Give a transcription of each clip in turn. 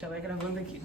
Já vai gravando aqui.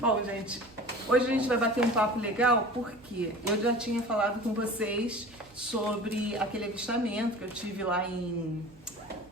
Bom, gente, hoje a gente vai bater um papo legal porque eu já tinha falado com vocês sobre aquele avistamento que eu tive lá em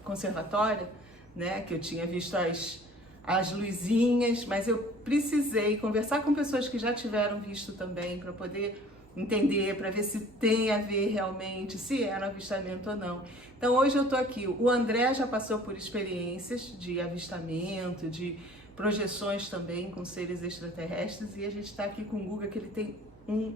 conservatório, né? Que eu tinha visto as luzinhas, mas eu precisei conversar com pessoas que já tiveram visto também para poder entender, para ver se tem a ver realmente, se era um avistamento ou não. Então hoje eu tô aqui, o André já passou por experiências de avistamento, de projeções também com seres extraterrestres, e a gente está aqui com o Guga, que ele tem um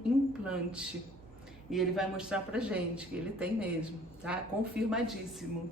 implante. E ele vai mostrar pra gente que ele tem mesmo, tá? Confirmadíssimo.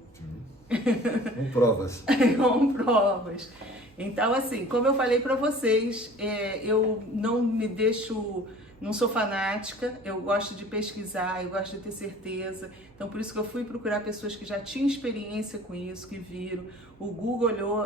Com provas. Com provas. Então, assim, como eu falei pra vocês, eu não me deixo... Não sou fanática, eu gosto de pesquisar, eu gosto de ter certeza. Então, por isso que eu fui procurar pessoas que já tinham experiência com isso, que viram. O Google olhou,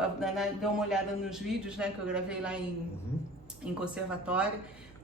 deu uma olhada nos vídeos, né, que eu gravei lá em conservatório.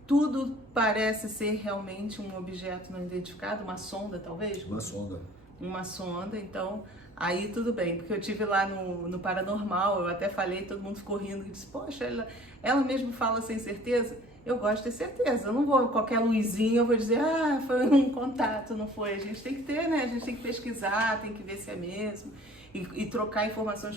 Tudo parece ser realmente um objeto não identificado, uma sonda, talvez? Uma sonda. Uma sonda, então... Aí tudo bem, porque eu tive lá no Paranormal, eu até falei, todo mundo ficou rindo e disse, poxa, ela mesmo fala sem certeza. Eu gosto de ter certeza, eu não vou, qualquer luzinha, eu vou dizer, foi um contato, não foi. A gente tem que ter, né? A gente tem que pesquisar, tem que ver se é mesmo. E trocar informações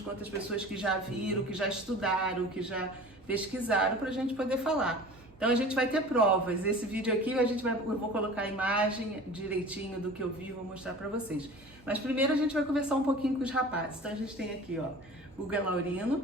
com outras pessoas que já viram, que já estudaram, que já pesquisaram, pra gente poder falar. Então a gente vai ter provas. Esse vídeo aqui eu vou colocar a imagem direitinho do que eu vi e vou mostrar pra vocês. Mas primeiro a gente vai conversar um pouquinho com os rapazes. Então a gente tem aqui, ó, o Guga Laurino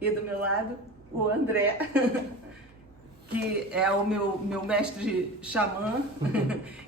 e do meu lado o André, que é o meu mestre xamã,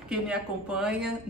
que me acompanha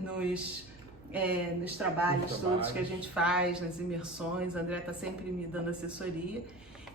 nos trabalhos todos que a gente faz, nas imersões. O André tá sempre me dando assessoria.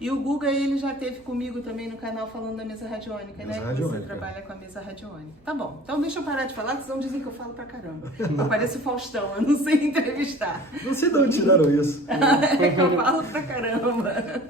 E o Guga, ele já esteve comigo também no canal falando da mesa radiônica, né? Você trabalha com a mesa radiônica. Tá bom, então deixa eu parar de falar, senão dizem que eu falo pra caramba. Parece o Faustão, eu não sei entrevistar. Não sei de onde tiraram isso. É que eu falo pra caramba.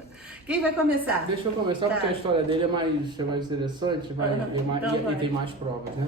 Quem vai começar? Deixa eu começar, porque a história dele é mais interessante e tem mais provas, né?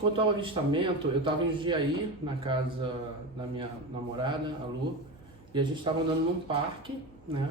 Quanto ao avistamento, eu estava em Jundiaí, na casa da minha namorada, a Lu, e a gente estava andando num parque, né?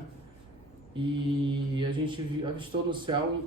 E a gente avistou no céu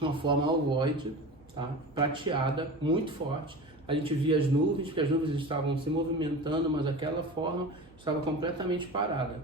uma forma ovoide, tá? Prateada, muito forte. A gente via as nuvens, porque as nuvens estavam se movimentando, mas aquela forma estava completamente parada.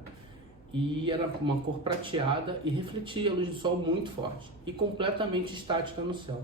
E era uma cor prateada e refletia a luz do sol muito forte e completamente estática no céu.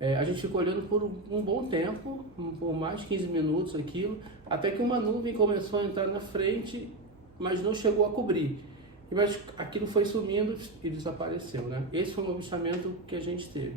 A gente ficou olhando por um bom tempo, por mais de 15 minutos aquilo, até que uma nuvem começou a entrar na frente, mas não chegou a cobrir. Mas aquilo foi sumindo e desapareceu, né? Esse foi um avistamento que a gente teve.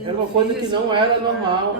Era uma coisa que não era normal,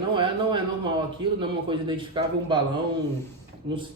não é normal aquilo, não é uma coisa identificável, um balão,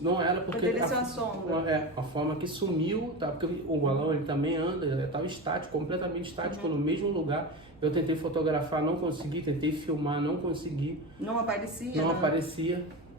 não era porque... Poderia ser uma sonda. A forma que sumiu, tá? Porque o balão ele também anda, ele estava estático, completamente estático, no mesmo lugar. Eu tentei fotografar, não consegui, tentei filmar, não consegui. Não aparecia?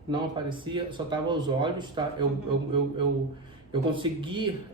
Não aparecia, só tava os olhos, tá? Eu consegui,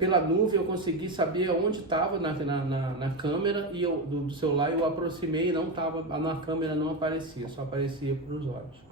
pela nuvem eu consegui saber onde estava na câmera e do celular eu aproximei e não estava, na câmera não aparecia, só aparecia para os olhos.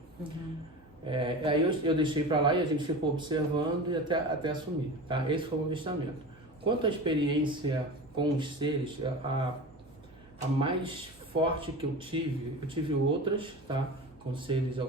Aí eu deixei para lá e a gente ficou observando e até assumir, tá? Esse foi o avistamento. Quanto à experiência com os seres, a mais forte que eu tive outras, tá? Com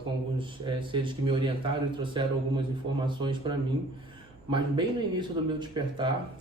alguns seres que me orientaram e trouxeram algumas informações para mim, mas bem no início do meu despertar,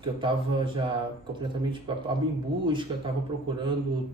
que eu estava já completamente em busca, estava procurando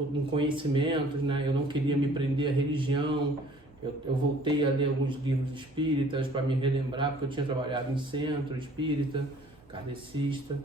um conhecimento, né? Eu não queria me prender à religião. Eu voltei a ler alguns livros espíritas para me relembrar, porque eu tinha trabalhado em centro espírita, kardecista.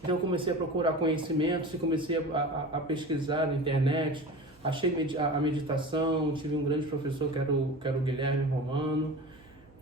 Então eu comecei a procurar conhecimentos e comecei a pesquisar na internet. Achei a meditação, tive um grande professor que era o Guilherme Romano.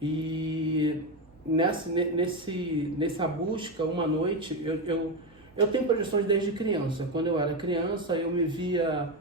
E nessa busca, uma noite, eu tenho projeções desde criança. Quando eu era criança, eu me via...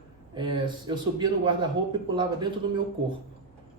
eu subia no guarda-roupa e pulava dentro do meu corpo.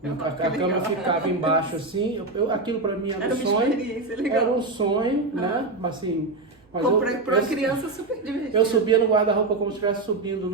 A cama ficava embaixo assim, aquilo para mim era um sonho, né? Assim, Mas para uma criança super divertido. Eu subia no guarda-roupa como se estivesse subindo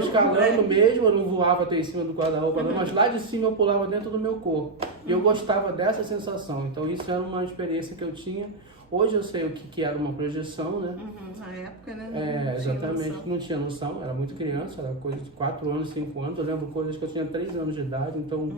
escalando mesmo, eu não voava até em cima do guarda-roupa, mas lá de cima eu pulava dentro do meu corpo. E eu gostava dessa sensação. Então isso era uma experiência que eu tinha. Hoje eu sei o que era uma projeção, né? Na época, né? Exatamente, não tinha noção, era muito criança, era coisa de 4 anos, 5 anos. Eu lembro coisas que eu tinha 3 anos de idade, então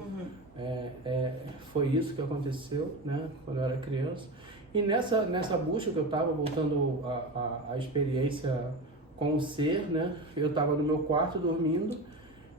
foi isso que aconteceu, né? Quando eu era criança. E nessa busca que eu estava, voltando à experiência com o ser, né? Eu estava no meu quarto dormindo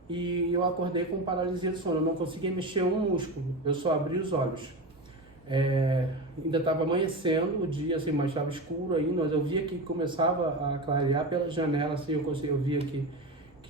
e eu acordei com paralisia do sono. Eu não conseguia mexer um músculo, eu só abri os olhos. Ainda estava amanhecendo o dia, assim, mas estava escuro ainda, mas eu via que começava a clarear pela janela, assim, eu via que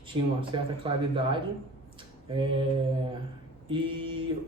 tinha uma certa claridade. E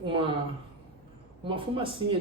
uma fumacinha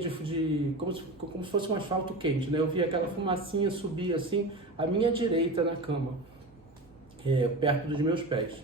como se fosse um asfalto quente, né? Eu via aquela fumacinha subir assim à minha direita na cama, perto dos meus pés.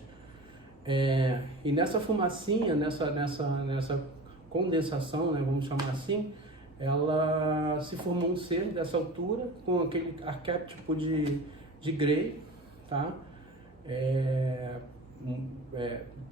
E nessa fumacinha, nessa condensação, né, vamos chamar assim, ela se formou um ser dessa altura, com aquele arquétipo de Grey, tá?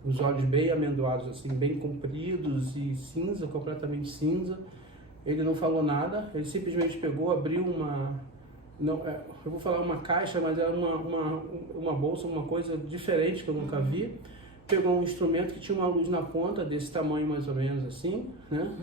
Os olhos bem amendoados, assim, bem compridos e cinza, completamente cinza. Ele não falou nada, ele simplesmente pegou, abriu eu vou falar uma caixa, mas era uma bolsa, uma coisa diferente que eu nunca vi. Pegou um instrumento que tinha uma luz na ponta, desse tamanho mais ou menos assim, né?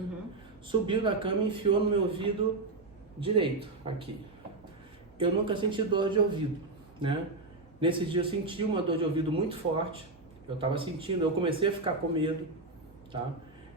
Subiu na cama e enfiou no meu ouvido direito, aqui. Eu nunca senti dor de ouvido, né? Nesse dia eu senti uma dor de ouvido muito forte, eu comecei a ficar com medo, tá?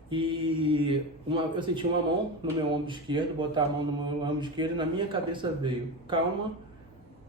E eu senti uma mão no meu ombro esquerdo, botar a mão no meu ombro esquerdo e na minha cabeça veio: calma,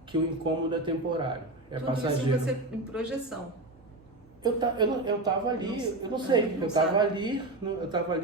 que o incômodo é temporário, é passageiro. Tudo isso você em projeção. Eu tava ali, eu não sei, eu tava ali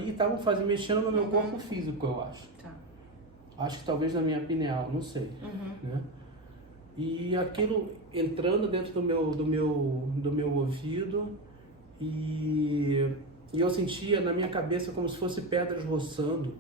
e estavam mexendo no meu corpo físico, eu acho. Tá. Acho que talvez na minha pineal, não sei, né? E aquilo entrando dentro do meu ouvido e eu sentia na minha cabeça como se fosse pedras roçando.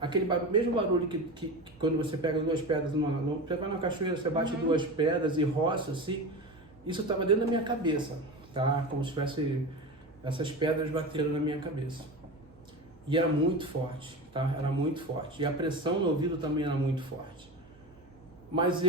Aquele mesmo barulho que quando você pega 2 pedras, você vai na cachoeira, você bate 2 pedras e roça assim. Isso estava dentro da minha cabeça, tá? Como se tivesse essas pedras batendo na minha cabeça. E era muito forte, tá? Era muito forte. E a pressão no ouvido também era muito forte. Mas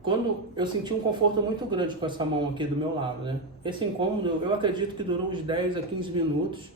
quando eu senti um conforto muito grande com essa mão aqui do meu lado, né? Esse incômodo, eu acredito que durou uns 10 a 15 minutos,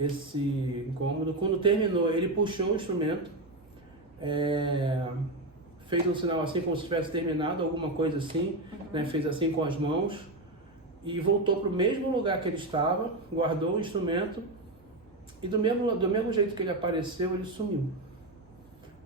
esse incômodo. Quando terminou, ele puxou o instrumento, fez um sinal assim, como se tivesse terminado, alguma coisa assim, né? Fez assim com as mãos e voltou para o mesmo lugar que ele estava, guardou o instrumento e do mesmo jeito que ele apareceu, ele sumiu.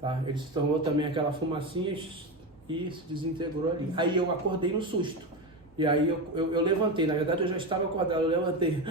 Tá? Ele se tornou também aquela fumacinha e se desintegrou ali. Aí eu acordei no susto. E aí eu levantei, na verdade eu já estava acordado, eu levantei.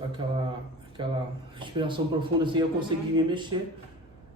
Aquela respiração profunda assim, eu consegui me mexer.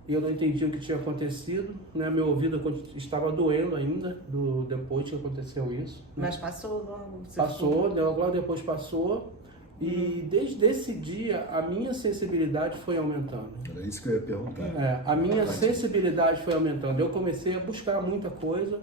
E eu não entendi o que tinha acontecido, né? Meu ouvido estava doendo ainda, depois que aconteceu isso. Né? Mas passou logo? Logo depois passou. E desde esse dia, a minha sensibilidade foi aumentando. Era isso que eu ia perguntar. A minha sensibilidade foi aumentando. Eu comecei a buscar muita coisa.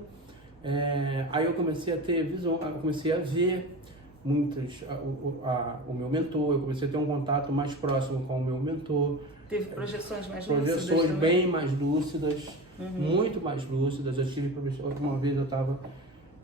Aí eu comecei a ter visão, eu comecei a ver o meu mentor, eu comecei a ter um contato mais próximo com o meu mentor. Teve projeções mais lúcidas? Projeções bem mais lúcidas, muito mais lúcidas. Eu tive uma vez,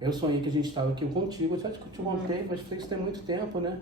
eu sonhei que a gente estava aqui contigo, eu já te contei, mas isso tem muito tempo, né?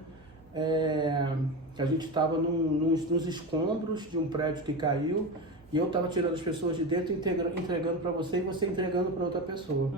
Que a gente estava nos escombros de um prédio que caiu e eu estava tirando as pessoas de dentro, entregando para você e você entregando para outra pessoa.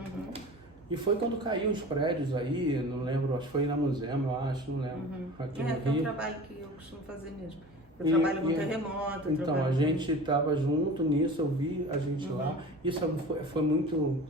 E foi quando caiu os prédios aí, não lembro, acho que foi na Museu, eu acho, não lembro. Aqui no É um Rio. trabalho que eu costumo fazer mesmo. Eu trabalho com terremoto. Então, a gente estava junto nisso, eu vi a gente lá. Isso foi muito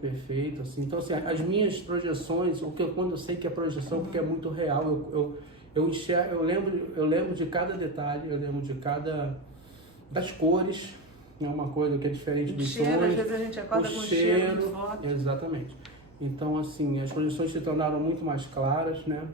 perfeito, assim. Então, assim, as minhas projeções, quando eu sei que é projeção, porque é muito real, eu enxergo, eu lembro de cada detalhe, eu lembro de das cores, é uma coisa que é diferente dos cheiro, sons. às vezes a gente acorda com cheiro muito forte. Exatamente. Então, assim, as projeções se tornaram muito mais claras, né?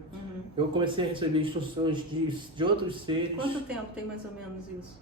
Eu comecei a receber instruções de outros seres. Quanto tempo tem mais ou menos isso?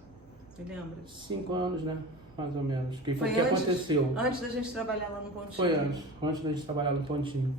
Você lembra? 5 anos, né? Mais ou menos. Que foi o que antes, aconteceu. Antes da gente trabalhar lá no Pontinho. Foi antes da gente trabalhar no Pontinho.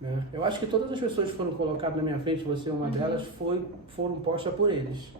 Né? Eu acho que todas as pessoas que foram colocadas na minha frente, você é uma delas, foram postas por eles.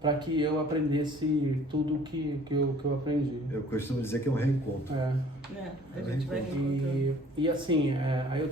Para que eu aprendesse tudo que eu aprendi. Eu costumo dizer que é um reencontro. A gente vai reencontrando. E assim, aí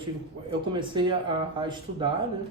eu comecei a estudar, né?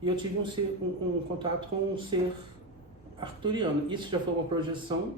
E eu tive um contato com um ser arcturiano. Isso já foi uma projeção,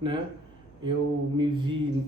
né? Eu me vi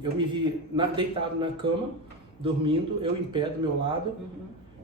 deitado na cama, dormindo, eu em pé do meu lado,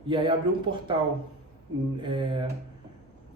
e aí abriu um portal.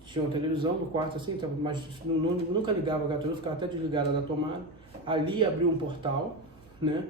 Tinha uma televisão no quarto assim, mas nunca ligava a gasolina, ficava até desligada da tomada. Ali abriu um portal, né?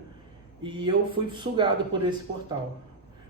E eu fui sugado por esse portal.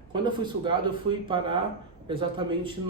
Quando eu fui sugado, eu fui parar exatamente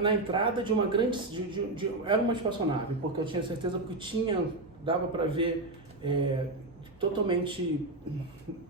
na entrada de uma grande... era uma espaçonave, porque eu tinha certeza, porque dava para ver totalmente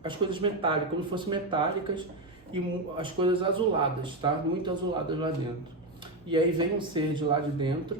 as coisas metálicas, como se fossem metálicas, e as coisas azuladas, tá? Muito azuladas lá dentro. E aí veio um ser de lá de dentro,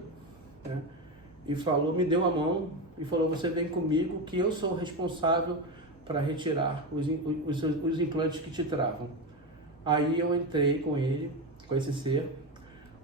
né? E falou, me deu a mão e falou, você vem comigo que eu sou o responsável para retirar os implantes que te travam. Aí eu entrei com ele, com esse ser.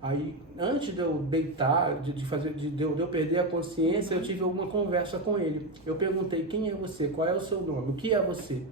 Aí, antes de eu deitar, de eu perder a consciência, eu tive alguma conversa com ele. Eu perguntei, quem é você? Qual é o seu nome? O que é você?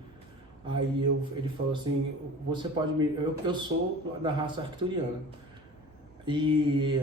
Aí ele falou assim, você pode me... Eu sou da raça arcturiana. E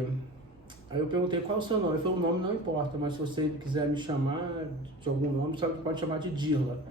aí eu perguntei, qual é o seu nome? Ele falou, o nome não importa, mas se você quiser me chamar de algum nome, você pode chamar de Dirla.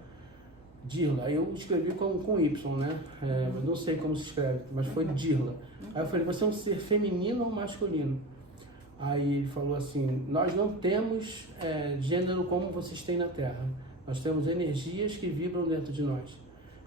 Dirla. Aí eu escrevi com Y, né? Eu não sei como se escreve, mas foi Dirla. Aí eu falei, você é um ser feminino ou masculino? Aí ele falou assim, nós não temos gênero como vocês têm na Terra. Nós temos energias que vibram dentro de nós,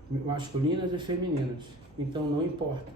masculinas e femininas. Então não importa.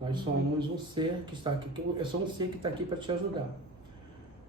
Nós somos um ser que está aqui, eu sou um ser que está aqui para te ajudar.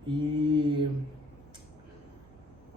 E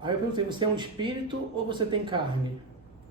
aí eu perguntei, você é um espírito ou você tem carne?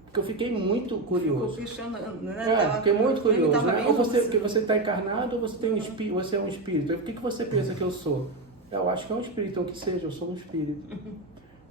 Porque eu fiquei muito curioso. Ficou questionando, né? Fiquei muito curioso, né? Ou você está encarnado ou você tem um espírito, você é um espírito. O que você pensa que eu sou? Eu acho que é um espírito, ou que seja, eu sou um espírito.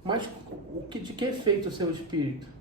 Mas de que é feito o seu espírito?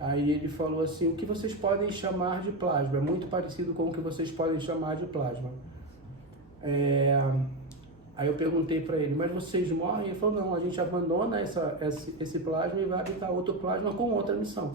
Aí ele falou assim, o que vocês podem chamar de plasma, é muito parecido com o que vocês podem chamar de plasma. Aí eu perguntei para ele, mas vocês morrem? Ele falou, não, a gente abandona esse plasma e vai habitar outro plasma com outra missão.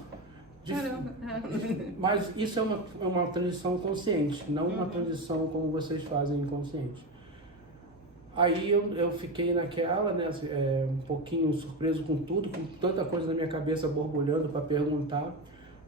Mas isso é uma transição consciente, não uma transição como vocês fazem inconsciente. Aí eu fiquei naquela, né, um pouquinho surpreso com tudo, com tanta coisa na minha cabeça borbulhando para perguntar.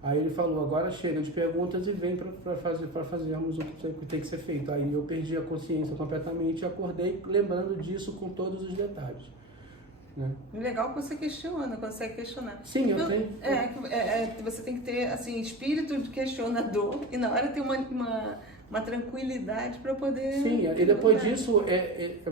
Aí ele falou, agora chega de perguntas e vem para fazermos o que tem que ser feito. Aí eu perdi a consciência completamente e acordei lembrando disso com todos os detalhes. Né? Legal que você questiona, consegue questionar. Sim, eu tenho. Você tem que ter assim, espírito de questionador e na hora ter uma tranquilidade para poder... Sim, e depois disso,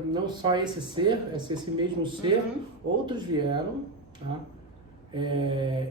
não só esse ser, esse mesmo ser, outros vieram, tá?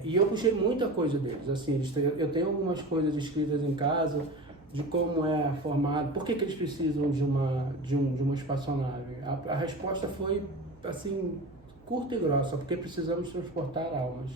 E eu puxei muita coisa deles, assim, eu tenho algumas coisas escritas em casa, de como é formado, por que eles precisam de uma espaçonave. A resposta foi, assim, curta e grossa, porque precisamos transportar almas.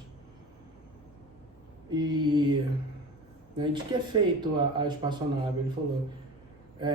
E... de que é feito a espaçonave? Ele falou,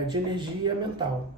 de energia mental.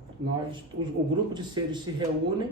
O grupo de seres se reúne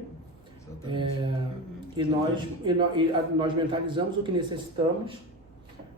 e nós mentalizamos o que necessitamos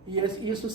e isso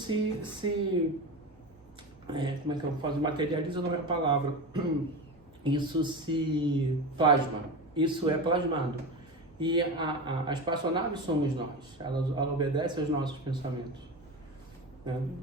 como é que eu faço? Materializa, não é a palavra. Isso se plasma. Isso é plasmado. E a espaçonave somos nós. Ela obedece aos nossos pensamentos.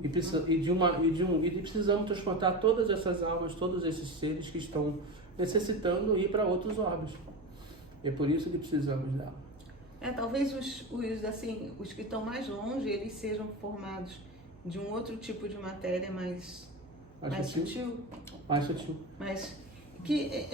E precisamos transportar todas essas almas, todos esses seres que estão necessitando ir para outros orbes. É por isso que precisamos dela. Talvez os que estão mais longe, eles sejam formados de um outro tipo de matéria mais sutil. Mais sutil. Mas que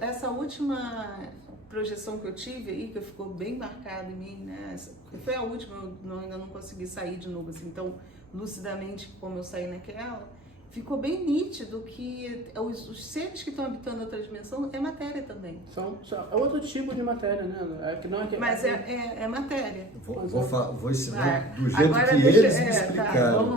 essa última projeção que eu tive aí, que ficou bem marcada em mim, né? Foi a última, eu ainda não consegui sair de novo, assim, então lucidamente como eu saí naquela. ficou bem nítido que os seres que estão habitando outra dimensão é matéria também. É outro tipo de matéria, né? É que não é que... Mas é matéria. Vou ensinar do jeito Agora que deixa, eles me explicaram. Vamos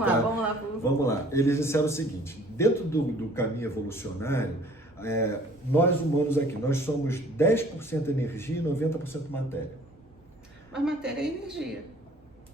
lá. Vamos lá. Eles disseram o seguinte, dentro do caminho evolucionário, nós humanos aqui, nós somos 10% energia e 90% matéria. Mas matéria é energia.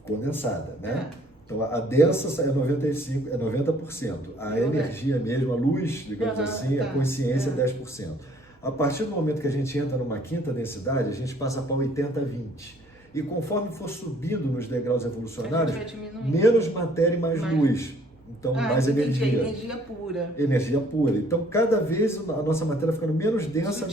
Condensada, né? Então, a densa é 95%, é 90%. A energia mesmo, a luz, digamos assim, a consciência é 10%. A partir do momento que a gente entra numa quinta densidade, a gente passa para 80-20. E conforme for subindo nos degraus evolucionários, menos matéria e mais luz. Então, mais energia. Energia pura. Energia pura. Então, cada vez a nossa matéria ficando menos densa,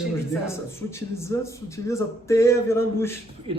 sutiliza até virar luz. E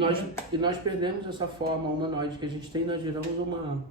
nós perdemos essa forma humanoide que a gente tem, nós viramos uma...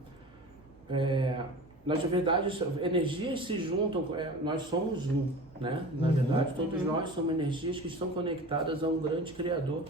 nós, na verdade, energias se juntam, nós somos um, né? Na verdade, todos nós somos energias que estão conectadas a um grande criador,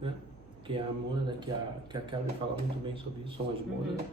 né? Que é a mônada, que a Karen fala muito bem sobre isso, são as mônadas.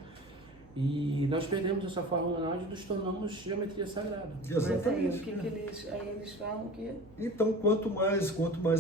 E nós perdemos essa forma humanoide e nos tornamos geometria sagrada. Exatamente. Mas aí eles falam que... Então, quanto mais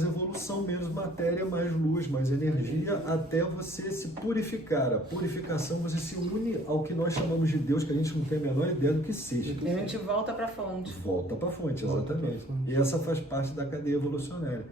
evolução, menos matéria, mais luz, mais energia, até você se purificar. A purificação, você se une ao que nós chamamos de Deus, que a gente não tem a menor ideia do que seja. E a gente volta para a fonte. Volta para a fonte, exatamente. E essa faz parte da cadeia evolucionária.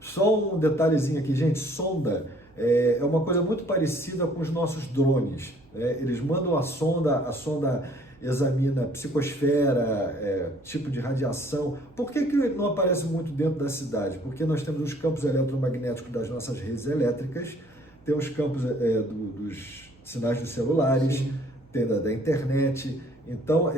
Só um detalhezinho aqui, gente, sonda é uma coisa muito parecida com os nossos drones. Eles mandam a sonda examina psicosfera, tipo de radiação. Por que não aparece muito dentro da cidade? Porque nós temos os campos eletromagnéticos das nossas redes elétricas, tem os campos dos sinais dos celulares, tem da internet. Então,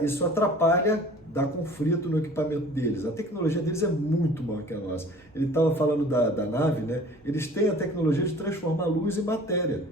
isso atrapalha, dá conflito no equipamento deles. A tecnologia deles é muito maior que a nossa. Ele estava falando da nave, né? Eles têm a tecnologia de transformar luz em matéria.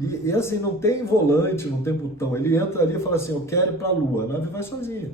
E assim, não tem volante, não tem botão. Ele entra ali e fala assim, eu quero ir para a Lua. A nave vai sozinha.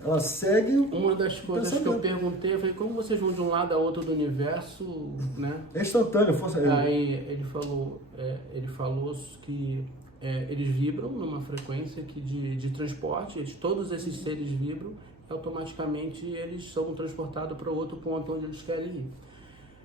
Ela segue... Uma das coisas que eu perguntei, eu falei, como vocês vão de um lado a outro do universo, né? É instantâneo, força. Aí ele falou que eles vibram numa frequência de transporte, todos esses seres vibram, e automaticamente eles são transportados para outro ponto onde eles querem ir.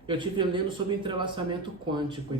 Eu estive lendo sobre entrelaçamento quântico,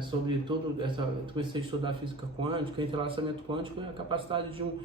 sobre comecei a estudar física quântica. Entrelaçamento quântico é a capacidade de um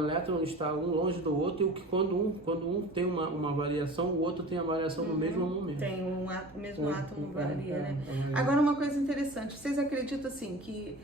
elétron estar um longe do outro, e que quando um tem uma variação, o outro tem a variação no mesmo momento. Tem o mesmo átomo varia, né? Agora, uma coisa interessante, vocês acreditam assim que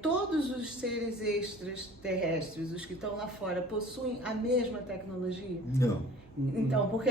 todos os seres extraterrestres, os que estão lá fora, possuem a mesma tecnologia? Não. Então, porque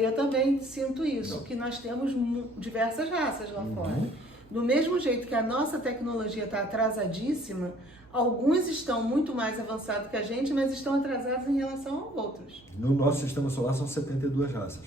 eu também sinto isso, que nós temos diversas raças lá fora. Do mesmo jeito que a nossa tecnologia está atrasadíssima, alguns estão muito mais avançados que a gente, mas estão atrasados em relação aos outros. No nosso sistema solar são 72 raças.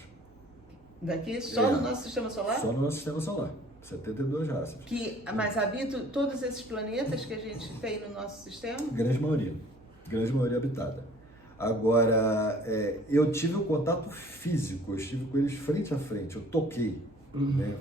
Daqui? Só no nosso sistema solar? Só no nosso sistema solar. 72 raças. Mas habitam todos esses planetas que a gente tem no nosso sistema? Grande maioria habitada. Agora, eu tive um contato físico, eu estive com eles frente a frente, eu toquei, né?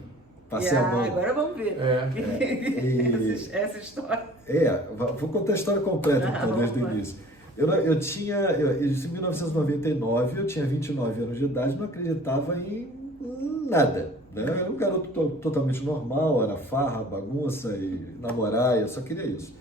Passei a mão. Agora vamos ver essa história. Vou contar a história completa, então, desde o início. Em 1999, eu tinha 29 anos de idade, não acreditava em nada. Né? Eu era um garoto totalmente normal, era farra, bagunça e namorar, eu só queria isso.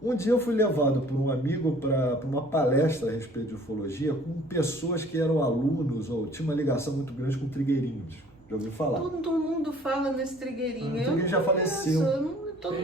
Um dia eu fui levado por um amigo para uma palestra a respeito de ufologia com pessoas que eram alunos ou tinha uma ligação muito grande com trigueirinhos. Já ouviu falar? Todo mundo fala nesse trigueirinho. O trigueirinho já faleceu. Todo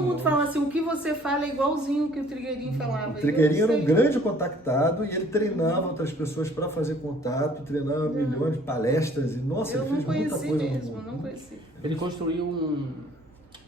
mundo fala assim, o que você fala é igualzinho o que o trigueirinho falava. O trigueirinho era um grande contactado e ele treinava outras pessoas para fazer contato, treinava milhões de palestras e, nossa, ele fez muita coisa no mundo. Não conheci. Ele construiu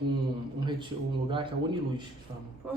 um lugar que é a Uniluz,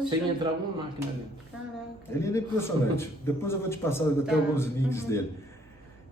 sem entrar uma máquina dentro. Caraca. Ele é impressionante. Depois eu vou te passar até alguns links dele.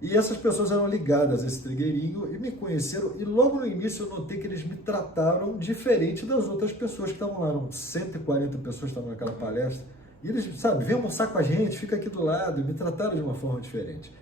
E essas pessoas eram ligadas a esse trigueirinho e me conheceram. E logo no início eu notei que eles me trataram diferente das outras pessoas que estavam lá. Eram 140 pessoas que estavam naquela palestra. E eles, vem almoçar com a gente, fica aqui do lado. E me trataram de uma forma diferente.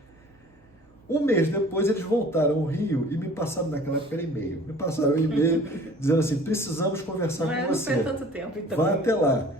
Um mês depois eles voltaram ao Rio e me passaram naquela época e-mail. Me passaram um e-mail dizendo assim, precisamos conversar com você. Não foi tanto tempo, então. Vai até lá.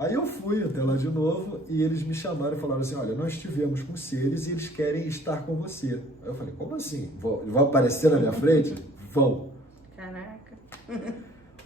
Aí eu fui até lá de novo e eles me chamaram e falaram assim, olha, nós estivemos com seres e eles querem estar com você. Aí eu falei, como assim? Vão aparecer na minha frente? Vão. Caraca.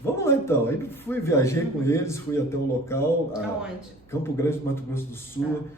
Vamos lá então. Aí viajei com eles, fui até um local. Aonde? Campo Grande do Mato Grosso do Sul.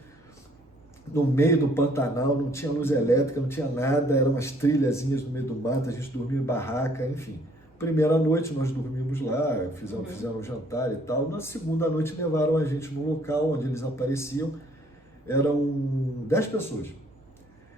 No meio do Pantanal, não tinha luz elétrica, não tinha nada, eram umas trilhazinhas no meio do mato, a gente dormia em barraca, enfim. Primeira noite nós dormimos lá, fizeram um jantar e tal. Na segunda noite levaram a gente no local onde eles apareciam. Eram 10 pessoas.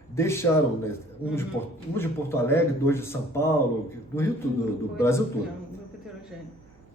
Deixaram, né, um de Porto Alegre, 2 de São Paulo, do Rio, do Brasil todo. Grupo heterogêneo.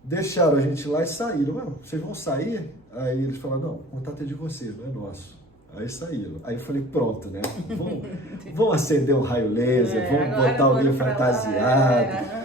Deixaram a gente lá e saíram. Mano, vocês vão sair? Aí eles falaram, não, o contato é de vocês, não é nosso. Aí saíram. Aí eu falei, pronto, né? Vão acender um raio laser, vão botar alguém fantasiado.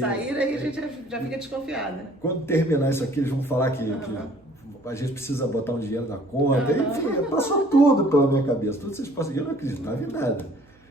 Saíram aí a gente já fica desconfiado, né? Quando terminar isso aqui, eles vão falar que a gente precisa botar um dinheiro na conta. Enfim, passou tudo pela minha cabeça. Tudo vocês passam. Eu não acreditava em nada.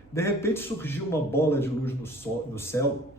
De repente surgiu uma bola de luz no céu,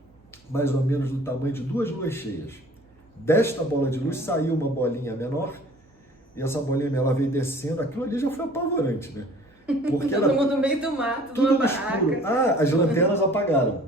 mais ou menos do tamanho de 2 luas cheias. Desta bola de luz saiu uma bolinha menor. E essa bolinha ela veio descendo, aquilo ali já foi apavorante, né? Porque todo mundo no meio do mato, tudo numa no escuro. barraca. As lanternas apagaram.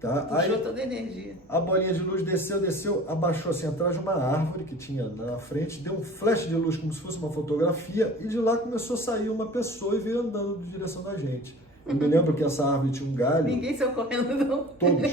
Tá? Puxou Aí, toda a energia. a bolinha de luz desceu, abaixou assim atrás de uma árvore que tinha na frente, deu um flash de luz como se fosse uma fotografia, e de lá começou a sair uma pessoa e veio andando em direção da gente. Eu me lembro que essa árvore tinha um galho. Ninguém saiu correndo, não. Todos.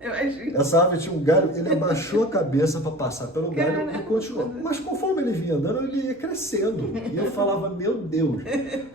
Imagina. Essa árvore tinha um galho, ele abaixou a cabeça para passar pelo galho e continuou. Mas conforme ele vinha andando, ele ia crescendo. E eu falava, meu Deus.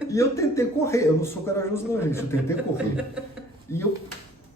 E eu tentei correr. Eu não sou corajoso não, gente. Eu tentei correr. E eu...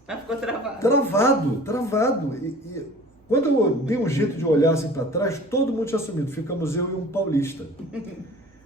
Mas ficou travado. Travado. E quando eu dei um jeito de olhar assim para trás, todo mundo tinha sumido. Ficamos eu e um paulista.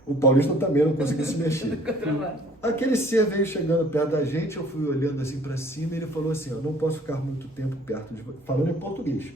O paulista também não conseguia se mexer. Ficou travado. Aquele ser veio chegando perto da gente, eu fui olhando assim para cima e ele falou assim, eu não posso ficar muito tempo perto de vocês, falando em português,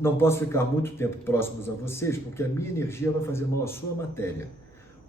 não posso ficar muito tempo próximos a vocês, porque a minha energia vai fazer mal à sua matéria.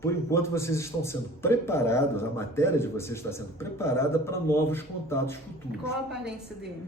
Por enquanto vocês estão sendo preparados, a matéria de vocês está sendo preparada para novos contatos futuros. Qual a aparência dele?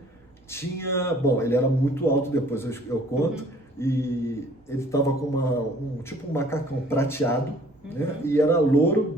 Bom, ele era muito alto, depois eu conto, e ele estava com tipo um macacão prateado, né? E era louro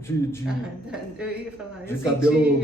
eu ia falar, de cabelo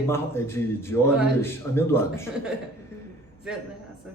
de olhos amendoados.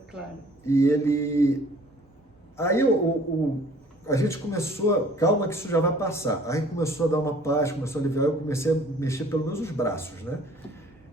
Claro. E ele... Aí a gente começou, calma que isso já vai passar. Aí começou a dar uma paz, começou a aliviar, eu comecei a mexer pelo menos os braços, né?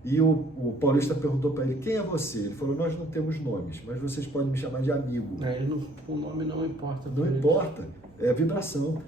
E o paulista perguntou para ele, quem é você? Ele falou, nós não temos nomes, mas vocês podem me chamar de amigo. O nome não importa. Não importa, é vibração.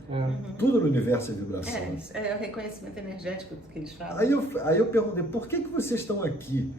Tudo no universo é vibração. É o reconhecimento energético que eles falam. Aí eu perguntei, por que vocês estão aqui?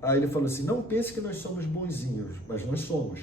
Aí ele falou assim, não pense que nós somos bonzinhos, mas nós somos.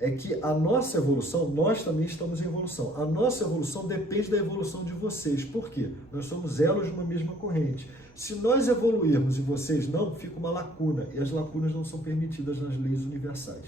É que a nossa evolução, nós também estamos em evolução. A nossa evolução depende da evolução de vocês. Por quê? Nós somos elos de uma mesma corrente. Se nós evoluirmos e vocês não, fica uma lacuna. E as lacunas não são permitidas nas leis universais.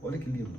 Olha que lindo.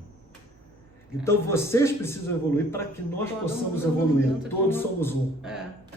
Então vocês precisam evoluir para que nós possamos evoluir. Todos somos um.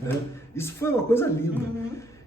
Né? Isso foi uma coisa linda.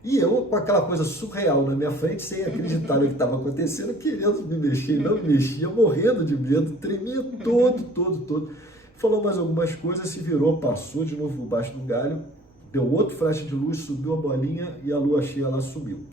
E eu, com aquela coisa surreal na minha frente, sem acreditar no que estava acontecendo, querendo me mexer, não me mexia, morrendo de medo, tremia todo. Falou mais algumas coisas, se virou, passou de novo por baixo do galho, deu outro flash de luz, subiu a bolinha e a lua cheia lá sumiu.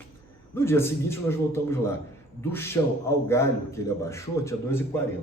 No dia seguinte nós voltamos lá. Do chão ao galho que ele abaixou, tinha 2,40.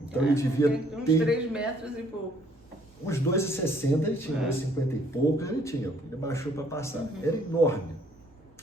Então ele devia ter... Uns 3 metros e pouco. Uns 2,60 ele tinha, 2,50 e pouco ele tinha, ele baixou para passar. Era enorme.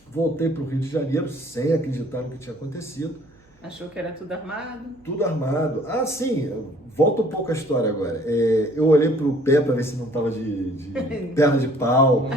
Voltei para o Rio de Janeiro sem acreditar no que tinha acontecido. Achou que era tudo armado? Tudo armado. Ah, sim, volta um pouco a história agora. Eu olhei para o pé para ver se não estava de perna de pau.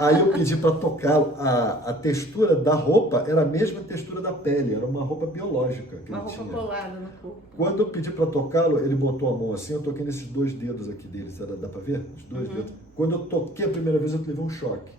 Aí eu pedi para tocá-lo. A textura da roupa era a mesma textura da pele, era uma roupa biológica que uma ele roupa tinha. colada no corpo. Quando eu pedi para tocá-lo, ele botou a mão assim, eu toquei nesses 2 dedos aqui dele, dá para ver? Os 2 dedos. Quando eu toquei a primeira vez, eu levei um choque.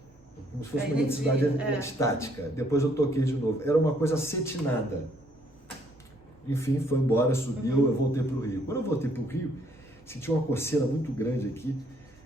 Como se fosse uma eletricidade estática. Depois eu toquei de novo. Era uma coisa acetinada. Enfim, foi embora, subiu, eu voltei para o Rio. Quando eu voltei para o Rio, senti uma coceira muito grande aqui.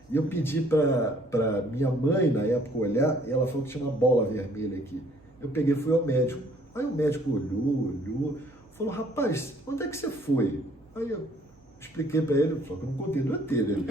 E eu pedi para minha mãe, na época, olhar, e ela falou que tinha uma bola vermelha aqui. Eu peguei e fui ao médico. Aí o médico olhou, falou, rapaz, onde é que você foi? Aí eu Expliquei para ele, só que eu não contei do ET, né?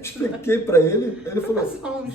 Expliquei para ele, ele falou,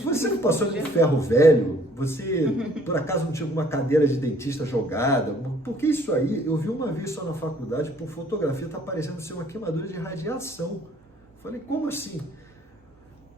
você não passou de um ferro velho? Você, por acaso, não tinha alguma cadeira de dentista jogada? Porque isso aí, eu vi uma vez só na faculdade, por fotografia, tá parecendo ser uma queimadura de radiação. Falei, como assim?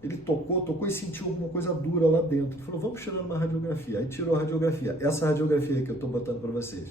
Ele tocou e sentiu alguma coisa dura lá dentro. Ele falou, vamos tirar uma radiografia. Aí tirou a radiografia. Essa radiografia que eu estou botando para vocês.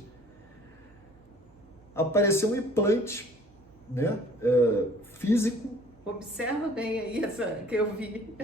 Apareceu um implante, né, físico. Observa bem aí essa que eu vi.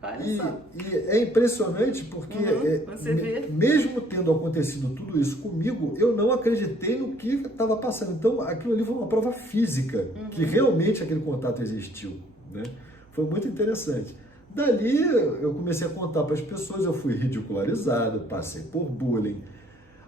Olha só. E é impressionante porque, você vê. mesmo tendo acontecido tudo isso comigo, eu não acreditei no que estava passando. Então, aquilo ali foi uma prova física, que realmente aquele contato existiu, né? Foi muito interessante. Dali, eu comecei a contar para as pessoas, eu fui ridicularizado, passei por bullying.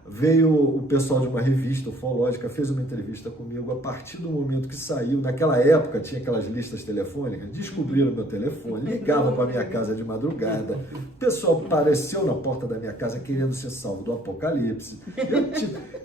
Veio o pessoal de uma revista ufológica, fez uma entrevista comigo. A partir do momento que saiu, naquela época tinha aquelas listas telefônicas, descobriram meu telefone, ligavam para minha casa de madrugada. O pessoal apareceu na porta da minha casa querendo ser salvo do apocalipse.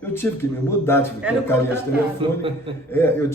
Eu tive que me mudar, tive que trocar linha de telefone. Eu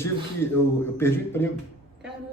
perdi o emprego.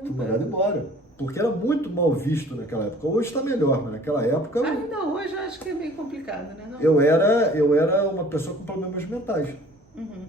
Fui mandado embora. Porque era muito mal visto naquela época. Hoje está melhor, mas naquela época... Ainda hoje eu acho que é meio complicado, né? Não? Eu era uma pessoa com problemas mentais,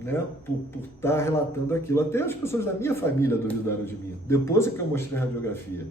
né? Por estar relatando aquilo. Até as pessoas da minha família duvidaram de mim. Depois é que eu mostrei a radiografia.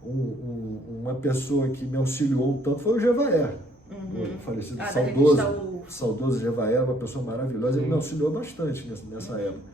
Uma pessoa que me auxiliou um tanto foi o Gevaer. O falecido saudoso Gevaer, uma pessoa maravilhosa. Ele me auxiliou bastante nessa época.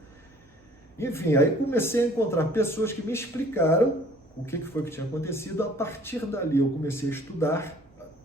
Enfim, aí comecei a encontrar pessoas que me explicaram o que foi que tinha acontecido. A partir dali eu comecei a estudar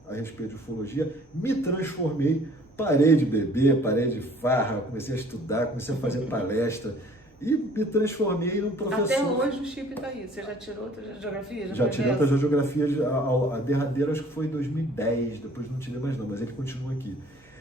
a respeito de ufologia, me transformei, parei de beber, parei de farra, comecei a estudar, comecei a fazer palestra e me transformei num professor. Até hoje o chip está aí. Você já tirou outra geografia? Já tirei outras geografias, a derradeira acho que foi em 2010, depois não tirei mais não, mas ele continua aqui.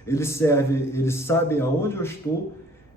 Eles sabem aonde eu estou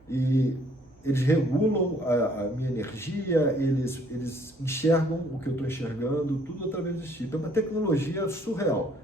e eles regulam a minha energia, eles enxergam o que eu estou enxergando, tudo através do chip. É uma tecnologia surreal.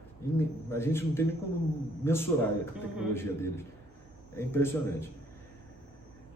A gente não tem nem como mensurar a tecnologia deles. É impressionante.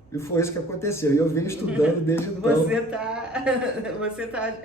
E foi isso que aconteceu. E eu venho estudando desde então. Você tá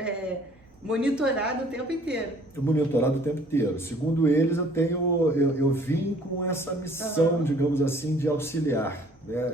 monitorado o tempo inteiro. Monitorado o tempo inteiro. Segundo eles, eu vim com essa missão, digamos assim, de auxiliar. Né?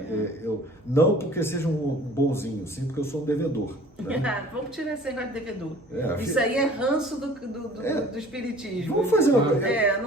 Não porque seja um bonzinho, sim porque eu sou um devedor. Né? Vamos tirar esse negócio de devedor. Isso aí é ranço do espiritismo. Vamos fazer uma coisa. Eu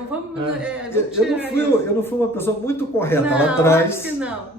não fui uma pessoa muito correta lá atrás.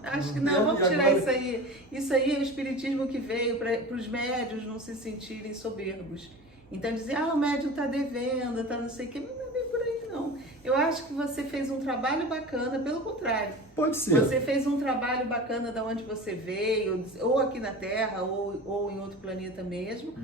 Acho que não. Vamos tirar isso aí. Isso aí é o espiritismo que veio para os médiuns não se sentirem soberbos. Então dizer, o médium está devendo, está não sei o que, não é bem por aí não. Eu acho que você fez um trabalho bacana, pelo contrário. Pode ser. Você fez um trabalho bacana da onde você veio, ou aqui na Terra, ou em outro planeta mesmo.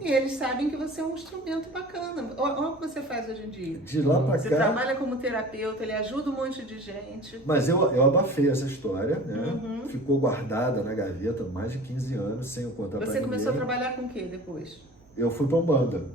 E eles sabem que você é um instrumento bacana. Olha o que você faz hoje em dia. De lá para cá. Você trabalha como terapeuta, ele ajuda um monte de gente. Mas eu abafei essa história, né? Ficou guardada na gaveta mais de 15 anos, sem eu contar para ninguém. Você começou a trabalhar com o que depois? Eu fui para Umbanda.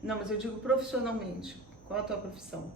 Não, mas eu digo profissionalmente. Qual a tua profissão?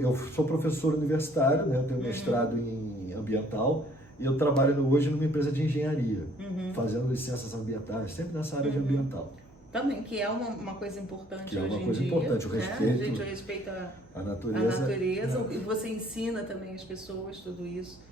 Eu sou professor universitário, né? Eu tenho mestrado em ambiental e eu trabalho hoje numa empresa de engenharia, fazendo licenças ambientais, sempre nessa área de ambiental. Também, que é uma coisa importante que hoje é uma em coisa dia. importante, o respeito. A gente respeita a natureza e você ensina também as pessoas tudo isso.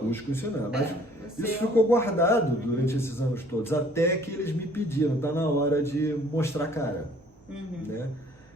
Busco ensinar, mas isso ficou guardado durante esses anos todos, até que eles me pediram, está na hora de mostrar a cara. Né?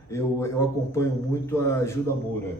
Eu acompanho muito a Gilda Moura.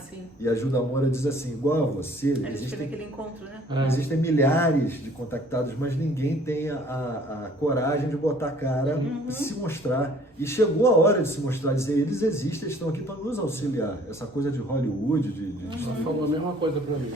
Sim. E a Gilda Moura diz assim, igual a você, existem aquele encontro, né? Existem milhares de contactados, mas ninguém tem a coragem de botar a cara e se mostrar. E chegou a hora de se mostrar, dizer, eles existem, eles estão aqui para nos auxiliar. Essa coisa de Hollywood, Ela falou a mesma coisa para mim.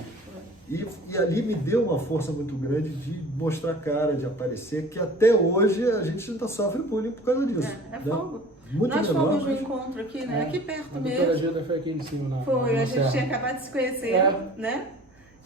E ali me deu uma força muito grande de mostrar a cara, de aparecer, que até hoje a gente ainda sofre bullying por causa disso. É fogo. Muito Nós menor, fomos no encontro aqui, né? Aqui perto a mesmo. doutora Gilda foi aqui em cima. A gente tinha acabado de se conhecer, né?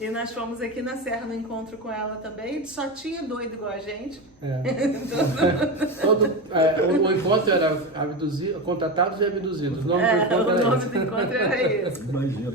E nós fomos aqui na Serra no encontro com ela também. Só tinha doido igual a gente. O encontro era contratados e abduzidos. O nome do encontro era esse. Imagina.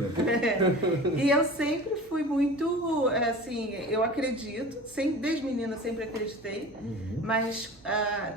E eu sempre fui muito, assim, eu acredito, desde menina eu sempre acreditei, mas,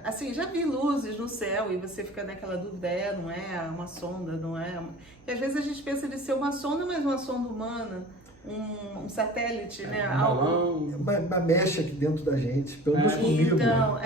assim, já vi luzes no céu e você fica naquela dúvida, não é uma sonda, não é? E às vezes a gente pensa de ser uma sonda, mas uma sonda humana. Um satélite, né? Algo... Uma mecha aqui dentro da gente, pelo menos comigo. Então,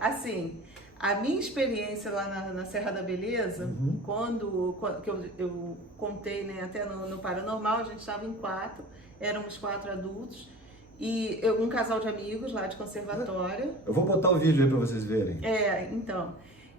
assim, a minha experiência lá na Serra da Beleza, quando eu contei, né, até no Paranormal, a gente estava em 4, éramos 4 adultos, e um casal de amigos lá de conservatório. Eu vou botar o vídeo aí para vocês verem. Então...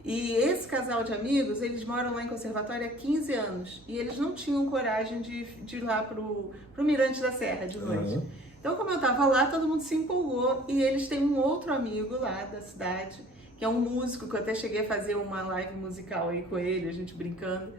E esse casal de amigos, eles moram lá em Conservatório há 15 anos. E eles não tinham coragem de ir lá pro Mirante da Serra de noite. Então, como eu tava lá, todo mundo se empolgou. E eles têm um outro amigo lá da cidade, que é um músico, que eu até cheguei a fazer uma live musical aí com ele, a gente brincando.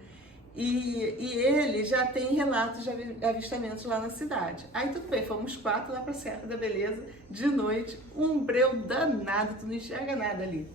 E ele já tem relatos de avistamentos lá na cidade. Aí tudo bem, fomos 4 lá pra Serra da Beleza, de noite, um breu danado, tu não enxerga nada ali.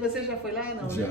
Você já foi lá? Não? Já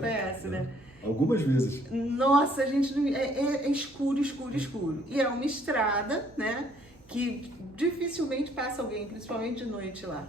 conhece, né? Algumas vezes. Nossa, a gente é escuro, escuro, escuro. E é uma estrada, né? Que dificilmente passa alguém, principalmente de noite lá.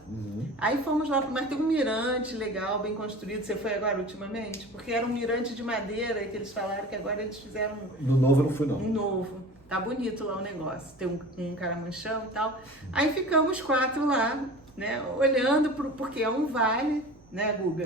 Aí fomos lá, mas tem um mirante legal, bem construído. Você foi agora ultimamente? Porque era um mirante de madeira que eles falaram que agora eles fizeram... No novo eu não fui, não. Um novo. Tá bonito lá o negócio. Tem um caramanchão e tal. Aí ficamos 4 lá, né? Olhando, porque é um vale... Né, Guga?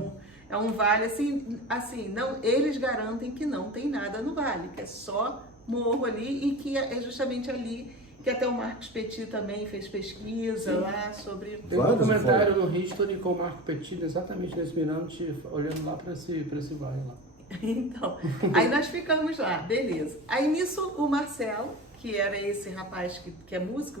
É um vale assim, não, eles garantem que não tem nada no vale, que é só morro ali e que é justamente ali que até o Marcos Petit também fez pesquisa lá sobre... Tem um documentário no History com o Marcos Petit exatamente nesse mirante, olhando lá para esse vale lá. Então, aí nós ficamos lá, beleza. Aí nisso o Marcelo, que era esse rapaz que é músico,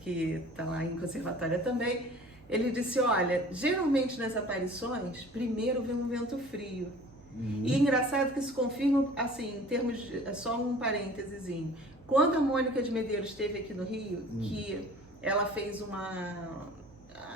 que tá lá em conservatória também, ele disse, olha, geralmente nas aparições, primeiro vem um vento frio. E engraçado que isso confirma, assim, em termos de, só um parêntesezinho. Quando a Mônica de Medeiros esteve aqui no Rio, que ela fez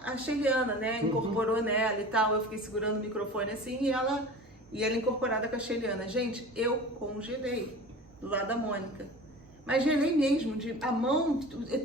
a Sheliana, né, incorporou nela e tal, eu fiquei segurando o microfone assim, e ela incorporada com a Sheliana. Gente, eu congelei do lado da Mônica. Mas gelei mesmo, a mão,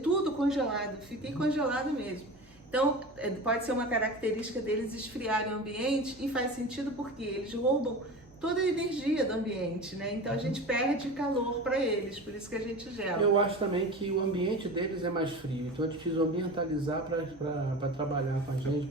tudo congelado, fiquei congelado mesmo. Então, pode ser uma característica deles esfriarem o ambiente e faz sentido porque eles roubam toda a energia do ambiente, né? Então a gente perde calor para eles, por isso que a gente gela. Eu acho também que o ambiente deles é mais frio, então é difícil ambientalizar para trabalhar com a gente.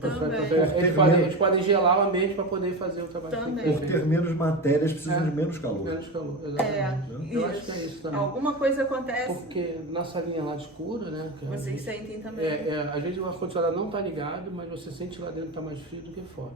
Eles podem gelar o ambiente para poder fazer o trabalho. Por ter menos matérias, precisam de menos calor. Menos calor, exatamente. Eu acho que é isso também. Alguma coisa acontece. Porque na salinha lá de escuro, né? Vocês sentem também. Às vezes o ar-condicionado não está ligado, mas você sente lá dentro está mais frio do que fora.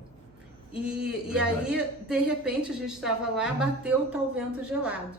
E aí, de repente, a gente estava lá, bateu o tal vento gelado.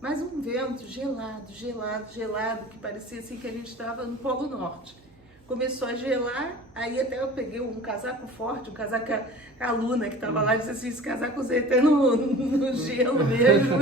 Mas um vento gelado, que parecia assim que a gente estava no Polo Norte. Começou a gelar, aí até eu peguei um casaco forte, um casaco com a Luna que estava lá, e disse assim, esse casaco usei até no gelo mesmo.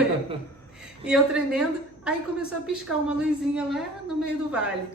E eu tremendo, aí começou a piscar uma luzinha lá no meio do vale.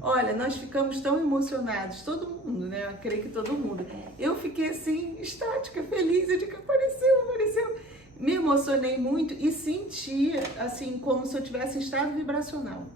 Olha, nós ficamos tão emocionados, todo mundo, né? Eu creio que todo mundo. Eu fiquei assim, estática, feliz, eu digo, apareceu. Me emocionei muito e sentia, assim, como se eu tivesse em estado vibracional.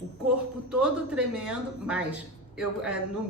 O corpo todo tremendo, mas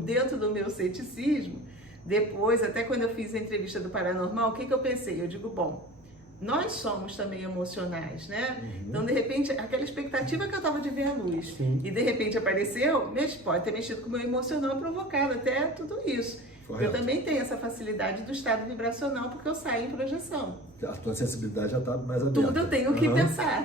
dentro do meu ceticismo, depois, até quando eu fiz a entrevista do Paranormal, o que eu pensei? Eu digo, bom, nós somos também emocionais, né? Então, de repente, aquela expectativa que eu estava de ver a luz, e de repente apareceu, pode ter mexido com o meu emocional, provocado até tudo isso. Correto. Eu também tenho essa facilidade do estado vibracional, porque eu saio em projeção. A tua sensibilidade já está mais aberta. Tudo eu tenho que pensar,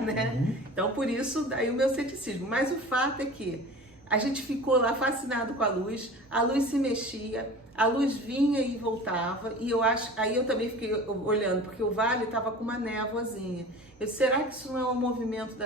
né? Então, por isso, daí o meu ceticismo. Mas o fato é que a gente ficou lá fascinado com a luz se mexia, a luz vinha e voltava, e aí eu também fiquei olhando, porque o vale estava com uma névoazinha. Eu disse, será que isso não é um movimento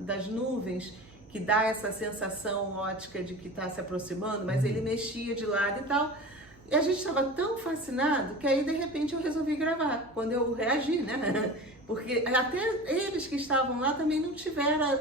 das nuvens que dá essa sensação ótica de que está se aproximando? Mas ele mexia de lado e tal. E a gente estava tão fascinado que aí, de repente, eu resolvi gravar, quando eu reagi, né? Porque até eles que estavam lá também não tiveram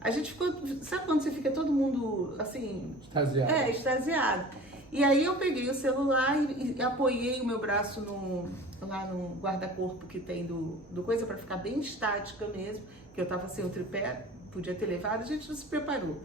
A gente ficou, sabe quando você fica todo mundo assim, Extasiado. Extasiado. E aí eu peguei o celular e apoiei o meu braço lá no guarda-corpo que tem do coisa, para ficar bem estática mesmo, que eu tava sem o tripé, podia ter levado, a gente não se preparou.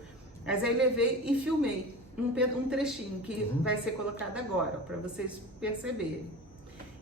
Mas aí levei e filmei um trechinho que vai ser colocado agora, para vocês perceberem.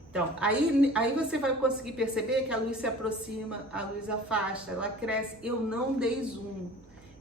Então, aí você vai conseguir perceber que a luz se aproxima, a luz afasta, ela cresce. Eu não dei zoom.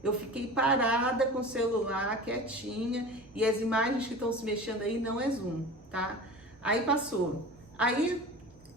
Eu fiquei parada com o celular, quietinha, e as imagens que estão se mexendo aí não é zoom, tá? Aí passou. Aí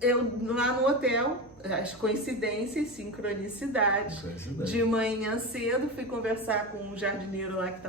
eu lá no hotel, as coincidências, sincronicidades. De manhã cedo fui conversar com um jardineiro lá que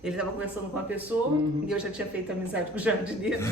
ele estava conversando com uma pessoa, e eu já tinha feito amizade com o jardineiro,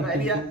Maria.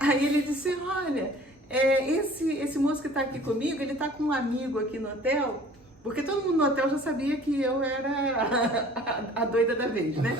Aí ele disse, olha, esse moço que está aqui comigo, ele está com um amigo aqui no hotel, porque todo mundo no hotel já sabia que eu era a doida da vez, né?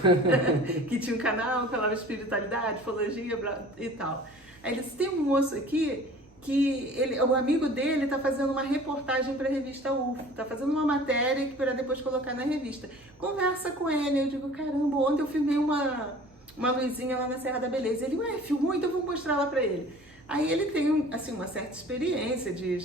Que tinha um canal, falava espiritualidade, ufologia e tal. Aí ele disse, tem um moço aqui que o amigo dele está fazendo uma reportagem para a revista UFO, está fazendo uma matéria para depois colocar na revista. Conversa com ele, eu digo, caramba, ontem eu filmei uma luzinha lá na Serra da Beleza. Ele, filmou, então eu vou mostrar lá para ele. Aí ele tem, assim, uma certa experiência de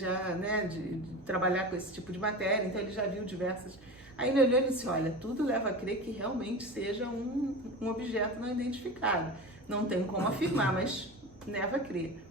trabalhar com esse tipo de matéria, então ele já viu diversas. Aí ele olhou e disse, olha, tudo leva a crer que realmente seja um objeto não identificado. Não tem como afirmar, mas leva a crer.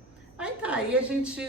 Aí a gente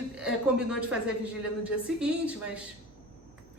combinou de fazer a vigília no dia seguinte, mas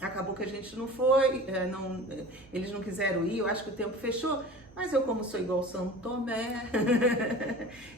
acabou que a gente não foi, eles não quiseram ir, eu acho que o tempo fechou, mas eu, como sou igual São Tomé,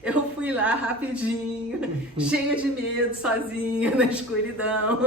eu fui lá rapidinho, cheia de medo, sozinha, na escuridão.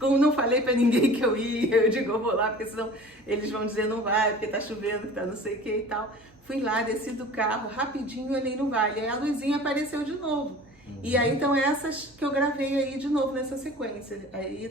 Como não falei pra ninguém que eu ia, eu digo, eu vou lá, porque senão eles vão dizer não vai, porque tá chovendo, que tá não sei o que e tal. Fui lá, desci do carro, rapidinho, olhei no vale, aí a luzinha apareceu de novo. E aí, então, essas que eu gravei aí de novo nessa sequência. Aí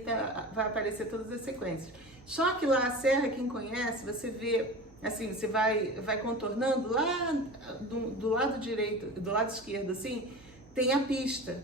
vai aparecer todas as sequências. Só que lá a serra, quem conhece, você vê, assim, você vai contornando lá do lado direito, do lado esquerdo, assim, tem a pista.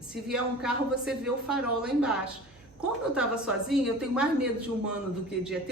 Se vier um carro, você vê o farol lá embaixo. Como eu estava sozinha, eu tenho mais medo de humano do que de ET,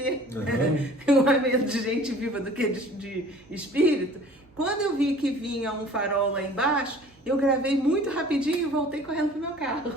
tenho mais medo de gente viva do que de espírito. Quando eu vi que vinha um farol lá embaixo, eu gravei muito rapidinho e voltei correndo pro meu carro.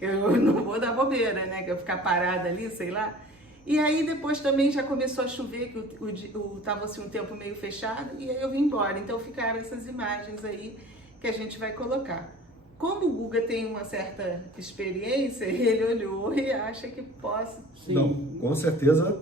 Eu não vou dar bobeira, né? Que eu ficar parada ali, sei lá. E aí depois também já começou a chover, que tava assim um tempo meio fechado, e aí eu vim embora. Então ficaram essas imagens aí que a gente vai colocar. Como o Guga tem uma certa experiência, ele olhou e acha que posso. Sim. Não, com certeza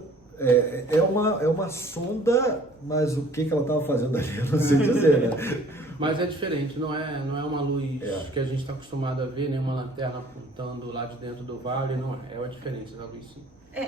é uma sonda, mas o que ela estava fazendo ali, eu não sei dizer, né? Mas é diferente, não é uma luz que a gente está acostumado a ver, né? Uma lanterna apontando lá de dentro do vale, não é. É uma diferença da luz, sim.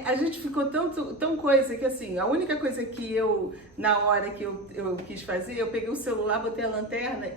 A gente ficou tão coisa que assim, a única coisa que na hora que eu quis fazer, eu peguei o celular, botei a lanterna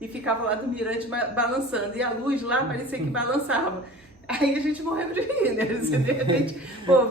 e ficava lá do mirante balançando. E a luz lá parecia que balançava. Aí a gente morreu de rir, né? De repente,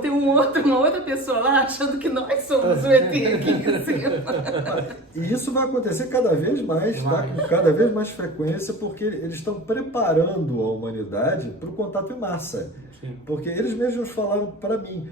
tem uma outra pessoa lá achando que nós somos o ET aqui em cima. E isso vai acontecer cada vez mais, tá? Com cada vez mais frequência, porque eles estão preparando a humanidade para o contato em massa. Sim. Porque eles mesmos falaram para mim,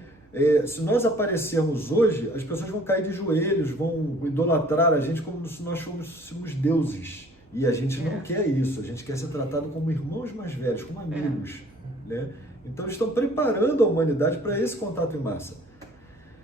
se nós aparecermos hoje, as pessoas vão cair de joelhos, vão idolatrar a gente como se nós fôssemos deuses. E a gente não quer isso, a gente quer ser tratado como irmãos mais velhos, como amigos. Né? Então eles estão preparando a humanidade para esse contato em massa.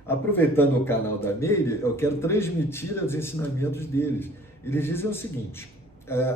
Aproveitando o canal da Meire, eu quero transmitir os ensinamentos deles. Eles dizem o seguinte,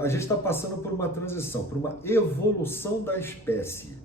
a gente está passando por uma transição, por uma evolução da espécie.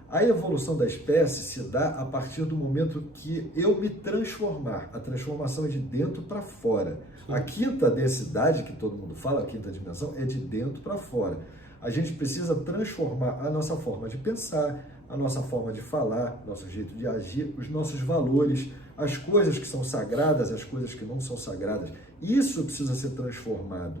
A evolução da espécie se dá a partir do momento que eu me transformar. A transformação é de dentro para fora. A quinta densidade, que todo mundo fala, a quinta dimensão, é de dentro para fora. A gente precisa transformar a nossa forma de pensar, a nossa forma de falar, nosso jeito de agir, os nossos valores, as coisas que são sagradas, as coisas que não são sagradas. Isso precisa ser transformado.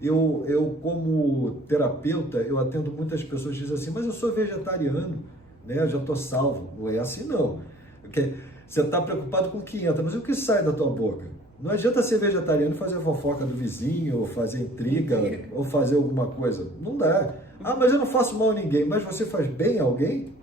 Eu como terapeuta, eu atendo muitas pessoas que dizem assim, mas eu sou vegetariano, né? Eu já estou salvo. Não é assim, não. Porque você está preocupado com o que entra, mas o que sai da tua boca? Não adianta ser vegetariano e fazer fofoca do vizinho, ou fazer intriga, ou fazer alguma coisa. Não dá. Ah, mas eu não faço mal a ninguém. Mas você faz bem a alguém?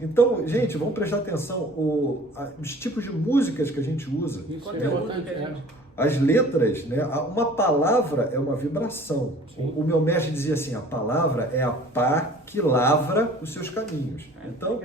Então, gente, vamos prestar atenção os tipos de músicas que a gente usa. Isso é importante, As letras, né? Uma palavra é uma vibração. O meu mestre dizia assim, a palavra é a pá que lavra os seus caminhos. Então,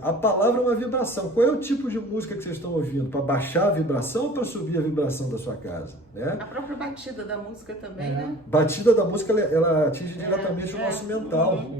a palavra é uma vibração. Qual é o tipo de música que vocês estão ouvindo? Para baixar a vibração ou para subir a vibração da sua casa? Né? A própria batida da música também, né? Batida da música, ela atinge diretamente o nosso mental.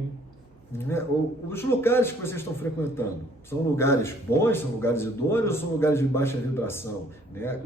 Né? Os lugares que vocês estão frequentando, são lugares bons, são lugares idôneos ou são lugares de baixa vibração? Né?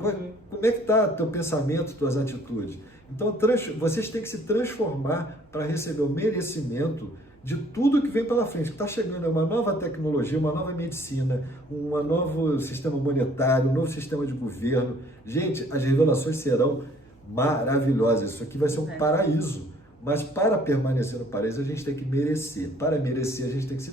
Como é que está teu pensamento, tuas atitudes? Então, vocês têm que se transformar para receber o merecimento de tudo que vem pela frente. Está chegando uma nova tecnologia, uma nova medicina, um novo sistema monetário, um novo sistema de governo. Gente, as revelações serão maravilhosas. Isso aqui vai ser um paraíso. Mas para permanecer no paraíso, a gente tem que merecer. Para merecer, a gente tem que se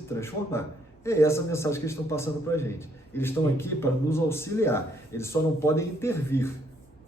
transformar. É essa a mensagem que eles estão passando para a gente. Eles estão aqui para nos auxiliar. Eles só não podem intervir.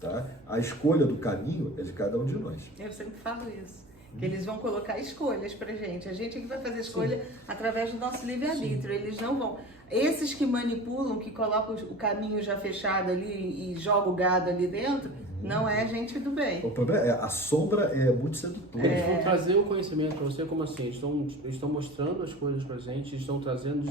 Tá? A escolha do caminho é de cada um de nós. Eu sempre falo isso. Que eles vão colocar escolhas pra gente. A gente é que vai fazer escolha através do nosso livre-arbítrio. Eles não vão. Esses que manipulam, que colocam o caminho já fechado ali e jogam o gado ali dentro, não é gente do bem. O problema é, a sombra é muito sedutora. Eles vão trazer o conhecimento para você, como assim? Estão mostrando as coisas para a gente, estão trazendo,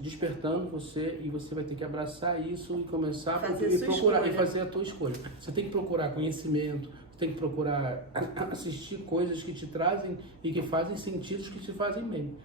despertando você, e você vai ter que abraçar isso e começar fazer a procurar e fazer a tua escolha. Você tem que procurar conhecimento, você tem que procurar assistir coisas que te trazem e que fazem sentido, que te fazem bem.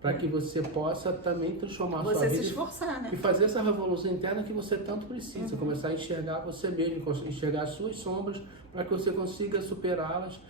Para que você possa também transformar a sua vida. Você se esforçar, né? E fazer essa revolução interna que você tanto precisa. Começar a enxergar você mesmo, enxergar as suas sombras, para que você consiga superá-las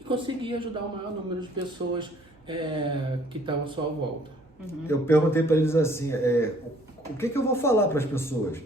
e conseguir ajudar o maior número de pessoas que estão à sua volta. Eu perguntei para eles assim, o que eu vou falar para as pessoas?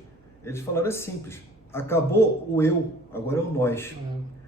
Eles falaram, é simples. Acabou o eu, agora é o nós.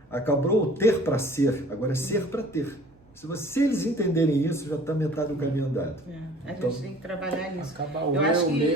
Acabou o ter para ser, agora é ser para ter. Se eles entenderem isso, já está metade do caminho andado. A gente tem que trabalhar nisso. Acabar o eu acho que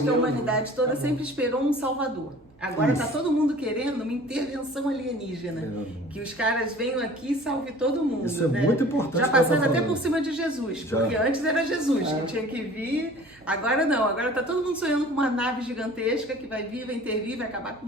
a meu, humanidade toda sempre esperou um salvador. Agora está todo mundo querendo uma intervenção alienígena. Que os caras venham aqui e salvem todo mundo. Isso é muito importante. Já passaram até por cima de Jesus, porque antes era Jesus que tinha que vir. Agora não, agora está todo mundo sonhando com uma nave gigantesca que vai vir, vai intervir, vai acabar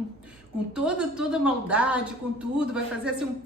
com toda maldade, com tudo, vai fazer assim,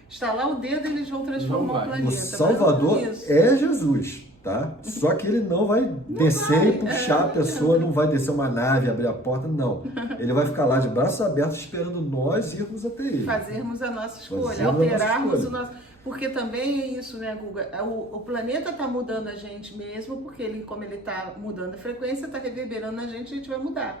estalar o dedo e eles vão transformar o planeta. O Salvador é Jesus, tá? Só que ele não vai descer e puxar a pessoa, não vai descer uma nave, abrir a porta, não. Ele vai ficar lá de braços abertos esperando nós irmos até ele. Fazermos a nossa escolha, alterarmos o nosso... Porque também é isso, né, Guga? O planeta está mudando a gente mesmo, porque como ele está mudando a frequência, está reverberando a gente vai mudar.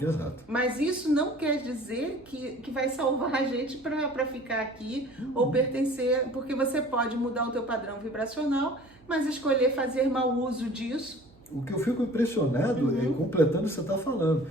Exato. Mas isso não quer dizer que vai salvar a gente para ficar aqui ou pertencer, porque você pode mudar o teu padrão vibracional, mas escolher fazer mau uso disso. O que eu fico impressionado, completando o que você está falando,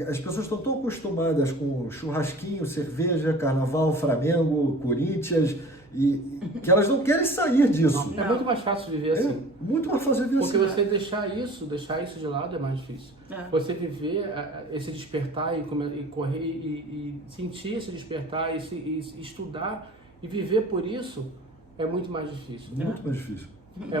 as pessoas estão tão acostumadas com churrasquinho, cerveja, carnaval, Flamengo, Corinthians... E que elas não querem sair disso. É muito mais fácil viver assim. Muito mais fácil viver porque assim. Porque você deixar isso de lado é mais difícil. Você viver esse despertar e correr e sentir esse despertar e estudar e viver por isso é muito mais difícil. Muito mais difícil. É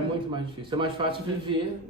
muito mais difícil. É mais fácil viver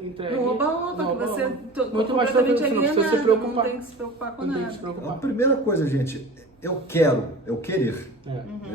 entregue. No oba-oba, que você muito mais completamente alienado, alienado, não tem que se preocupar com nada. A primeira coisa, gente, eu querer.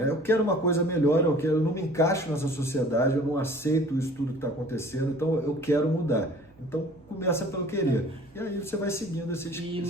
Eu quero uma coisa melhor, eu não me encaixo nessa sociedade, eu não aceito isso tudo que está acontecendo, então eu quero mudar. Então começa pelo querer. E aí você vai seguindo esse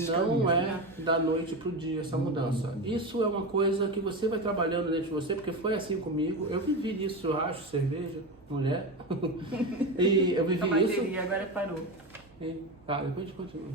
não é da noite para o dia essa mudança. Isso é uma coisa que você vai trabalhando dentro de você, porque foi assim comigo. Eu vivi isso, eu acho, cerveja, mulher. E eu vivi a bateria, isso. agora parou. Tá, depois a gente continua.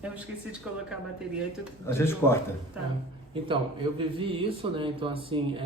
Eu esqueci de colocar a bateria. A gente corta. Tá. Então, eu vivi isso, né? Então, assim,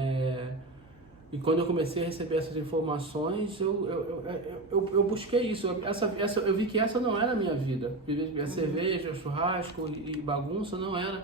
e quando eu comecei a receber essas informações, eu busquei isso. Eu vi que essa não era a minha vida. A cerveja, churrasco e bagunça não era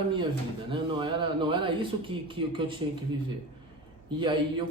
a minha vida, né? Não era isso que eu tinha que viver. E aí eu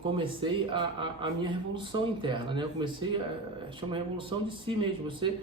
comecei a minha revolução interna, né? Eu comecei a chamar revolução de si mesmo. Você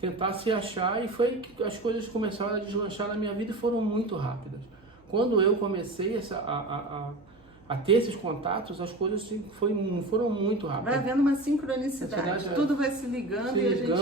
tentar se achar, e foi que as coisas começaram a deslanchar na minha vida e foram muito rápidas. Quando eu comecei a a ter esses contatos, as coisas foram muito rápidas. Vai havendo uma sincronicidade, tudo vai se ligando e a gente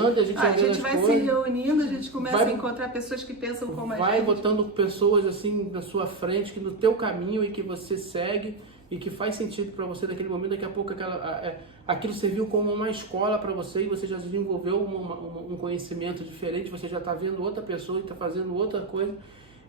vai coisas, se reunindo, a gente começa a encontrar pessoas que pensam como a gente. Vai botando pessoas assim na sua frente, que no teu caminho e que você segue e que faz sentido para você naquele momento. Daqui a pouco aquilo serviu como uma escola para você e você já desenvolveu um conhecimento diferente, você já está vendo outra pessoa e está fazendo outra coisa.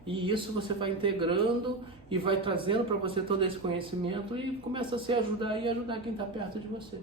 E isso você vai integrando e vai trazendo para você todo esse conhecimento e começa a se ajudar e ajudar quem está perto de você.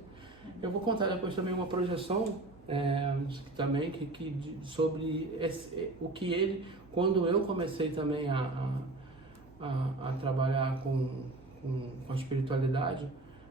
Eu vou contar depois também uma projeção também sobre o que ele, quando eu comecei também a trabalhar com a espiritualidade,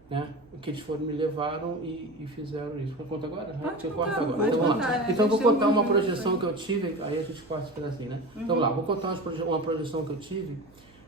né? Que eles me levaram e fizeram isso. Vou contar agora? Pode contar agora. Então eu vou contar uma projeção que eu tive, aí a gente corta esse pedacinho, né? Então lá, vou contar uma projeção que eu tive,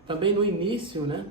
também no início, né?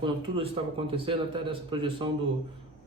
Quando tudo estava acontecendo, até dessa projeção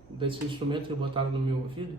desse instrumento que botaram no meu ouvido,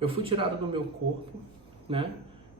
eu fui tirado do meu corpo, né?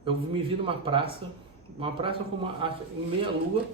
Eu me vi numa praça com em meia-lua,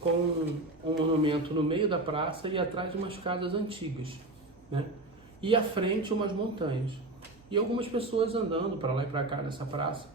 com um monumento no meio da praça e atrás de umas casas antigas, né? E à frente umas montanhas. E algumas pessoas andando para lá e para cá nessa praça.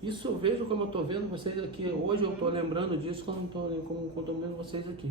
Isso eu vejo como eu estou vendo vocês aqui. Hoje eu estou lembrando disso como estou vendo vocês aqui.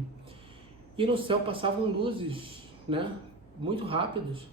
E no céu passavam luzes, né? Muito rápidas.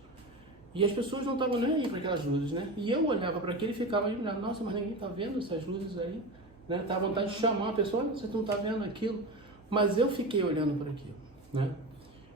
E as pessoas não estavam nem aí para aquelas luzes, né? E eu olhava para aquilo e ficava olhando, nossa, mas ninguém está vendo essas luzes aí, né? Tava vontade de chamar a pessoa, você não está vendo aquilo. Mas eu fiquei olhando para aquilo, né?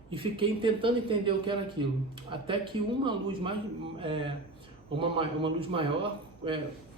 E fiquei tentando entender o que era aquilo. Até que uma luz uma luz maior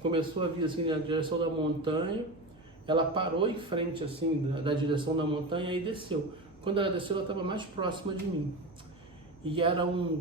começou a vir assim na direção da montanha. Ela parou em frente assim da direção da montanha e desceu. Quando ela desceu, ela estava mais próxima de mim. E era um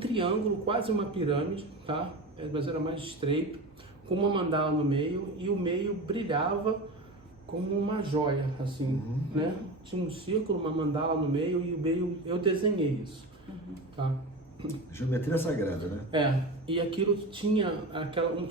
triângulo, quase uma pirâmide, tá? Mas era mais estreito, com uma mandala no meio, e o meio brilhava como uma joia, assim, né? Tinha um círculo, uma mandala no meio, e o meio eu desenhei isso, tá? Geometria sagrada, né? E aquilo tinha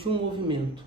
um movimento,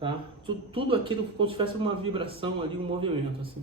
tá? Tudo aquilo como se tivesse uma vibração ali, um movimento, assim.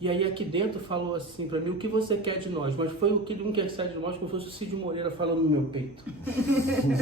E aí aqui dentro falou assim pra mim, o que você quer de nós? Mas foi o que ele não quer de nós, como se fosse o Cid Moreira falando no meu peito.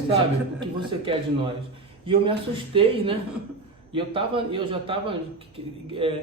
Sabe? O que você quer de nós? E eu me assustei, né? E eu já estava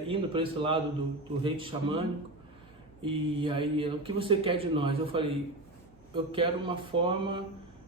indo para esse lado do reiki xamânico. E aí, o que você quer de nós? Eu falei, eu quero uma forma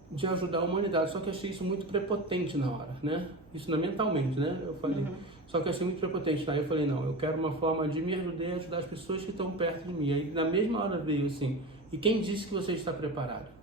de ajudar a humanidade. Só que achei isso muito prepotente na hora, né? Isso mentalmente, né? Eu falei, só que achei muito prepotente. Aí eu falei, não, eu quero uma forma de me ajudar as pessoas que estão perto de mim. Aí na mesma hora veio assim, e quem disse que você está preparado?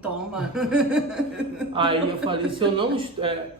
Toma. Aí eu falei, se eu não,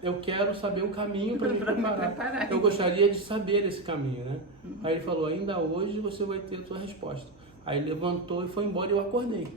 eu quero saber o caminho para me preparar. Eu gostaria de saber esse caminho, né? Aí ele falou, ainda hoje você vai ter a sua resposta. Aí ele levantou e foi embora e eu acordei.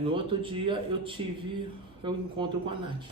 No outro dia eu tive um encontro com a Nath.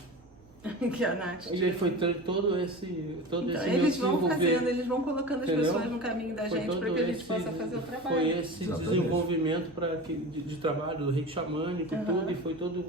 Que a Nath. E aí foi todo esse eles vão fazendo, eles vão colocando as pessoas no caminho da gente para que a gente possa fazer o trabalho. Foi esse desenvolvimento de trabalho, do reiki xamânico, tudo, e foi toda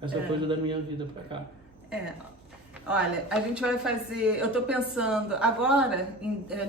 essa coisa da minha vida para cá. Olha, a gente vai fazer, eu estou pensando, agora,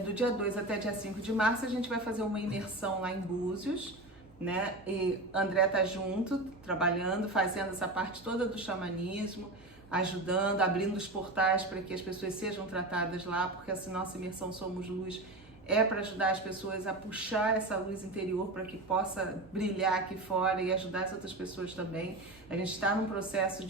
do dia 2 até dia 5 de março, a gente vai fazer uma imersão lá em Búzios, né? E André tá junto, trabalhando, fazendo essa parte toda do xamanismo, ajudando, abrindo os portais para que as pessoas sejam tratadas lá, porque essa nossa imersão Somos Luz é para ajudar as pessoas a puxar essa luz interior para que possa brilhar aqui fora e ajudar as outras pessoas também. A gente está num processo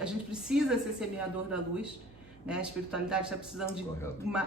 a gente precisa ser semeador da luz, né? A espiritualidade está precisando de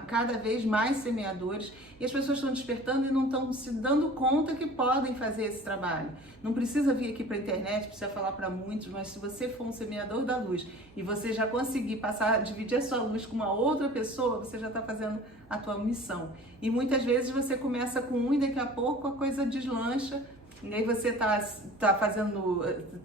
cada vez mais semeadores, e as pessoas estão despertando e não estão se dando conta que podem fazer esse trabalho. Não precisa vir aqui para a internet, precisa falar para muitos, mas se você for um semeador da luz e você já conseguir dividir a sua luz com uma outra pessoa, você já está fazendo a tua missão. E muitas vezes você começa com um e daqui a pouco a coisa deslancha. E aí você está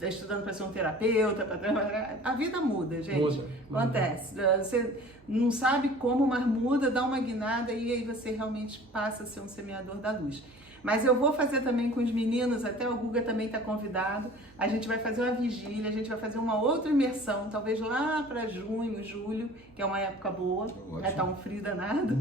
estudando para ser um terapeuta, para trabalhar. A vida muda, gente. Acontece. Você não sabe como, mas muda, dá uma guinada e aí você realmente passa a ser um semeador da luz. Mas eu vou fazer também com os meninos, até o Guga também está convidado. A gente vai fazer uma vigília, a gente vai fazer uma outra imersão, talvez lá para junho, julho, que é uma época boa, vai estar um frio danado.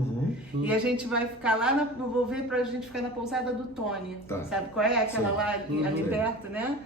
E a gente vai ficar lá, vou ver para a gente ficar na pousada do Tony. Tá. Sabe qual é? Aquela Sim. lá ali perto, né?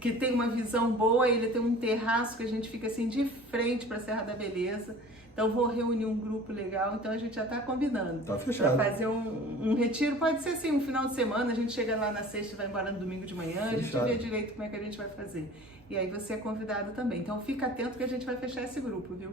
Que tem uma visão boa, ele tem um terraço que a gente fica assim de frente para a Serra da Beleza. Então vou reunir um grupo legal, então a gente já está combinando. Tá fechado. Para fazer um retiro, pode ser assim, um final de semana, a gente chega lá na sexta e vai embora no domingo de manhã, Fechado. a gente vê direito como é que a gente vai fazer. E aí você é convidado também. Então fica atento que a gente vai fechar esse grupo, viu?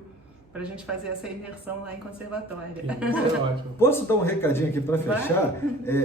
Pra gente fazer essa imersão lá em conservatório. Isso é ótimo. Posso dar um recadinho aqui para fechar?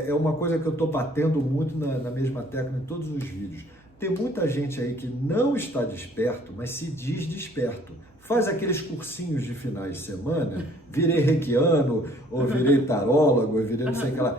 É uma coisa que eu estou batendo muito na mesma tecla em todos os vídeos. Tem muita gente aí que não está desperto, mas se diz desperto. Faz aqueles cursinhos de finais de semana, virei reikiano, ou virei tarólogo, ou virei não sei o que lá.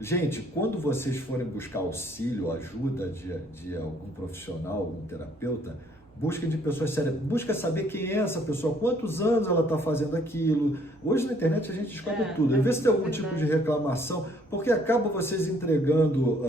Gente, quando vocês forem buscar auxílio, ajuda de algum profissional, algum terapeuta, busquem de pessoas sérias. Busca saber quem é essa pessoa, quantos anos ela está fazendo aquilo. Hoje na internet a gente descobre tudo. Vê se tem algum tipo de reclamação, porque acaba vocês entregando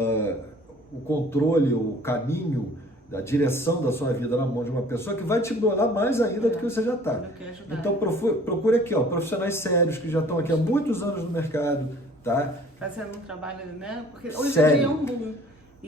o controle, o caminho, da direção da sua vida na mão de uma pessoa que vai te doar mais ainda do que você já está. Então procure aqui, profissionais sérios que já estão aqui há muitos anos no mercado, tá? Fazendo um trabalho, né? Porque hoje Sério. em dia é um boom.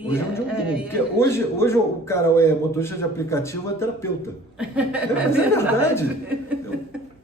Hoje é um dia boom. Porque hoje o cara é motorista de aplicativo, é terapeuta. Mas é verdade.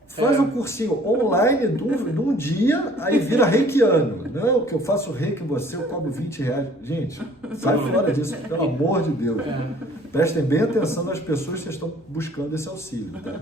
Faz um cursinho online de um dia, aí vira reikiano. Não, que eu faço reiki em você, eu cobro R$20. Gente, sai fora disso, pelo amor de Deus. Prestem bem atenção nas pessoas que estão buscando esse auxílio. Tá?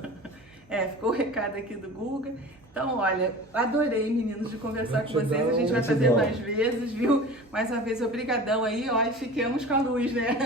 Ficou o recado aqui do Guga. Então, olha, adorei, meninos, de conversar com vocês. A gente vai fazer mais vezes, viu? Mais uma vez, obrigadão aí, e fiquemos com a luz, né?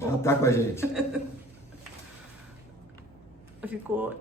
Já tá com a gente. Ficou